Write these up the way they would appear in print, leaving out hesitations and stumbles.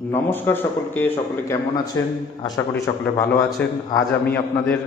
নমস্কার সকলে কেমন আছেন? আশা করি সকলে ভালো আছেন। আজ আমি আপনাদের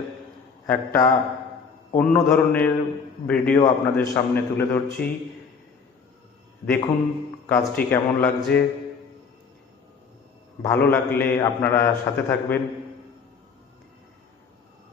একটা অন্য ধরনের ভিডিও আপনাদের সামনে তুলে ধরছি। দেখুন কাজটি কেমন লাগছে। ভালো লাগলে আপনারা সাথে থাকবেন।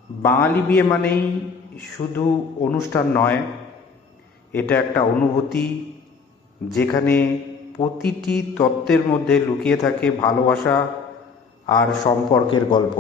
বাঙালি বিয়ে মানেই শুধু অনুষ্ঠান নয়, এটা একটা অনুভূতি যেখানে প্রতিটি তত্ত্বের মধ্যে লুকিয়ে থাকে ভালোবাসা আর সম্পর্কের গল্প।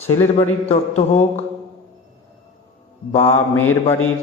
ছেলের বাড়ির তত্ত্ব হোক বা মেয়ের বাড়ির,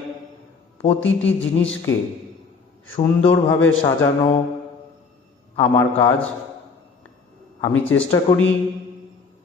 প্রতিটি জিনিসকে সুন্দরভাবে সাজানো আমার কাজ। আমি চেষ্টা করি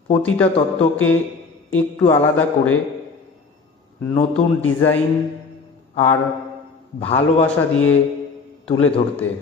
প্রতিটা তত্ত্বকে একটু আলাদা করে নতুন ডিজাইন আর ভালোবাসা দিয়ে তুলে ধরতে।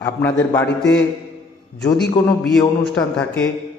আপনাদের বাড়িতে যদি কোনো বিয়ে অনুষ্ঠান থাকে,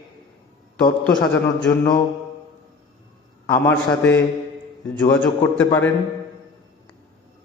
তত্ত্ব সাজানোর জন্য আমার সাথে যোগাযোগ করতে পারেন।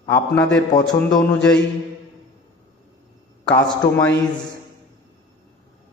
আপনাদের পছন্দ অনুযায়ী কাস্টমাইজ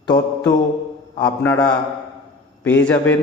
তত্ত্ব আপনারা পেয়ে যাবেন।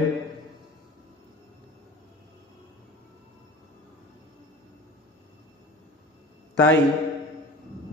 তাই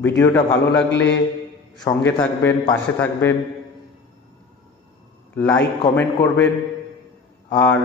ভিডিওটা ভালো লাগলে সঙ্গে থাকবেন, পাশে থাকবেন, লাইক কমেন্ট করবেন আর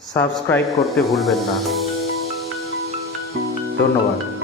সাবস্ক্রাইব করতে ভুলবেন না। ধন্যবাদ।